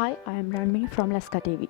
Hi, I am Ranmini from Laska TV.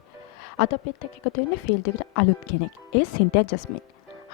අද අපිත් එක්ක එකතු වෙන්නේ ෆීල්ඩ් එකට අලුත් කෙනෙක්. ඒ සින්තියා ජස්මින්.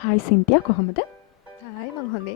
Hi සින්තියා කොහොමද? හායි මං හොඳේ.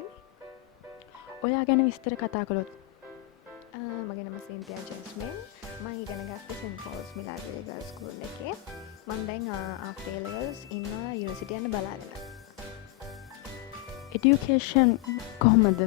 ඔයා ගැන විස්තර කතා කළොත්. මගේ නම සින්තියා ජස්මින්. මං ඉගෙන ගත්තේ සෙන්ට් පෝල්ස් මිලාග්‍රේ ගර්ල්ස් ස්කූල් එකේ. මං දැන් ආෆ්ටර් A levels ඉන්නවා යුනිවර්සිටි යන්න බලාගෙන. එඩියුකේෂන් කොහොමද?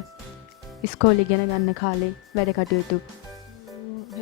ඉස්කෝලේ ඉගෙන ගන්න කාලේ වැඩ කටයුතු.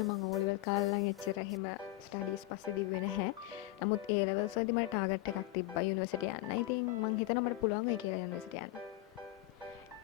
මං O level කාලේ නම් එච්චර එහෙම ස්ටඩීස් පස්සේ දිව්වේ නැහැ. නමුත් A levels වලදී මට ටාගට් එකක් තිබ්බා යුනිවර්සිටි යන්න. ඉතින් මං හිතනවා මට පුළුවන් වෙයි කියලා යුනිවර්සිටි යන්න.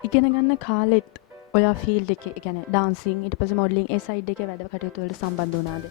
ඉගෙන ගන්න කාලෙත් ඔයා ෆීල්ඩ් එකේ, ඒ කියන්නේ ඩාන්සින් ඊට පස්සේ මොඩලින් ඒ සයිඩ් එකේ වැඩ කටයුතු වලට සම්බන්ධ වුණාද?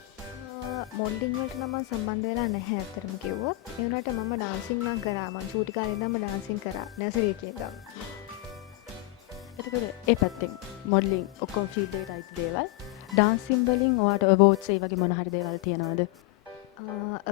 මොඩලින් වලට නම් මම සම්බන්ධ වෙලා නැහැ ඇත්තටම කිව්වොත්. ඒ වුණාට මම ඩාන්සින් නම් කරා. මං චූටි කාලේ ඉඳන්ම ඩාන්සින් කරා. නර්සරි එකේ ඉඳන්. එතකොට ඒ පැත්තෙන් මොඩලින් ඔක්කොම ෆීල්ඩ් එකට අයිති දේවල්. ඩාන්සින් වලින් ඔයාට අවෝඩ්ස් ඒ වගේ මොන හරි දේවල් තියනවද?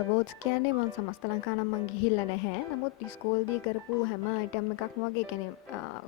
අවෝඩ්ස් කියන්නේ මං සමස්ත ලංකා නම් මං ගිහිල්ලා නැහැ. නමුත් ඉස්කෝලේදී කරපු හැම අයිටම් එකක්ම වගේ කියන්නේ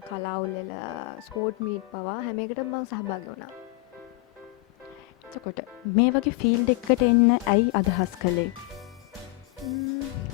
කලාවුල් වල ස්පෝර්ට් මීට් පවා හැම එකටම මං සහභාගී වුණා. එතකොට මේ වගේ ෆීල්ඩ් එකකට එන්න ඇයි අදහස් කළේ?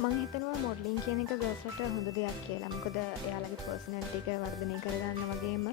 මං හිතනවා මොඩලින් කියන එක ගර්ල්ස්ලට හොඳ දෙයක් කියලා. මොකද එයාලගේ පර්සනැලිටි එක වර්ධනය කරගන්න වගේම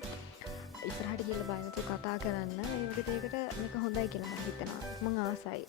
ඉස්සරහට ගිහලා බය නැතුව කතා කරන්න ඒ වගේ දෙයකට මේක හොඳයි කියලා මං හිතනවා. මං ආසයි.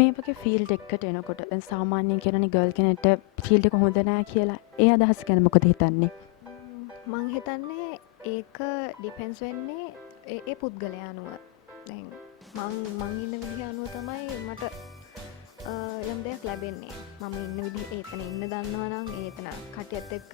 මේ වගේ ෆීල්ඩ් එකකට එනකොට දැන් සාමාන්‍යයෙන් කියනනේ ගර්ල් කෙනෙක්ට ෆීල්ඩ් එක හොඳ නෑ කියලා. ඒ අදහස් ගැන මොකද හිතන්නේ? මං හිතන්නේ ඒක ඩිපෙන්ඩ්ස් වෙන්නේ ඒ පුද්ගලයා අනුව. දැන් මං ඉන්න විදිහ අනුව තමයි මට යම් දෙයක් ලැබෙන්නේ. මම ඉන්න විදිහ එතන ඉන්න දන්නවා නම් එතන කටියත් එක්ක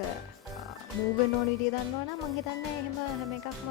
මූව් වෙන්න ඕන විදිය දන්නවා නම් මං හිතන්නේ එහෙම හැම එකක්ම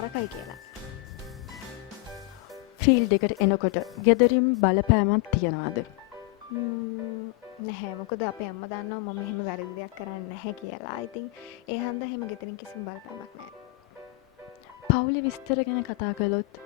නරකයි කියලා. ෆීල්ඩ් එකට එනකොට ගෙදරින් බලපෑමක් තියනවාද? නැහැ. මොකද අපේ අම්මා දන්නවා මම එහෙම වැරදි දෙයක් කරන්නේ නැහැ කියලා. ඉතින් ඒ හන්දා එහෙම ගෙදරින් කිසිම බලපෑමක් නැහැ. පවුලේ විස්තර ගැන කතා කළොත්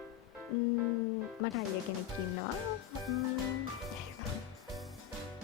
මට අයියා කෙනෙක් ඉන්නවා.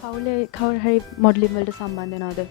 පවුලේ කවුරු හරි මොඩලින් වලට සම්බන්ධ වෙනවද?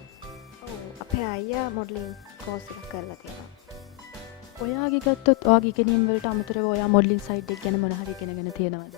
ඔව් අපේ අයියා මොඩලින් කෝස් එකක් කරලා තියෙනවා. ඔයාගේ ගත්තොත් ඔයාගේ ඉගෙනීම් වලට අමතරව ඔයා මොඩලින් සයිඩ් එක ගැන මොන හරි ඉගෙනගෙන තියෙනවද?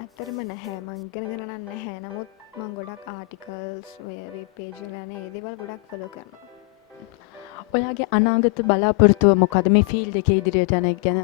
ඇත්තටම නැහැ. මං ඉගෙනගෙන නම් නැහැ. නමුත් මං ගොඩක් ආටිකල්ස් ඔය වෙබ් පේජ් වල යන ඒ දේවල් ගොඩක් ෆලෝ කරනවා. ඔයාගේ අනාගත බලාපොරොත්තුව මොකද මේ ෆීල්ඩ් එකේ ඉදිරියට යන එක ගැන?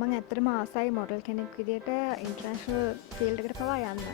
මං ඇත්තටම ආසයි මොඩල් කෙනෙක් විදියට ඉන්ටර්නැෂනල් ෆීල්ඩ් එකට පවා යන්න.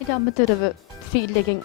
ඊට අමතරව ෆීල්ඩ් එකෙන්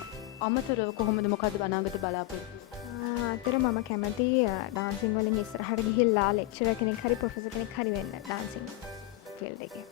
අමතරව කොහොමද මොකද අනාගත බලාපොරොත්තුව? අතර මම කැමති ඩාන්සින් වලින් ඉස්සරහට ගිහිල්ලා ලෙක්චරර් කෙනෙක් හරි ප්‍රොෆෙසර් කෙනෙක් හරි වෙන්න ඩාන්සින් ෆීල්ඩ් එකේ.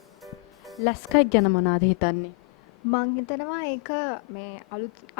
ලස්කයි ගැන මොනවද හිතන්නේ? මං හිතනවා ඒක මේ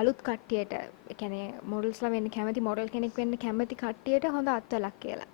අලුත් කට්ටියට ඒ කියන්නේ මොඩල්ස්ලා වෙන්න කැමති මොඩල් කෙනෙක් වෙන්න කැමති කට්ටියට හොඳ අත්වලක් කියලා.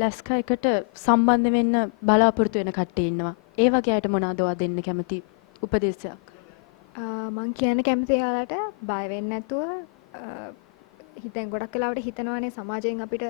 ලස්කා එකට සම්බන්ධ වෙන්න බලාපොරොත්තු වෙන කට්ටිය ඉන්නවා. ඒ වගේ අයට මොනවද ඔයා දෙන්න කැමති උපදේශයක්? මං කියන්න කැමති එයාලට බය වෙන්නේ නැතුව හිතෙන් ගොඩක් වෙලාවට හිතනවානේ සමාජයෙන් අපිට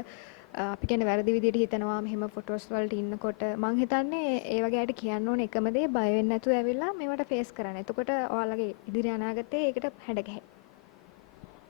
අපි කියන්නේ වැරදි විදිහට හිතනවා මෙහෙම ෆොටෝස් වලට ඉන්නකොට මං හිතන්නේ ඒ වගේ අයට කියන්න ඕනේ එකම දේ බය වෙන්නේ නැතුව ඇවිල්ලා මේවට ෆේස් කරන්න. එතකොට ඔයාලගේ ඉදිරි අනාගතේ ඒකට හැඩගැහෙයි.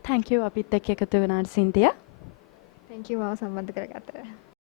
thank you අපිත් එක්ක එකතු වෙනාට සින්තියා. thank you මාව සම්බන්ධ කරගත්තට.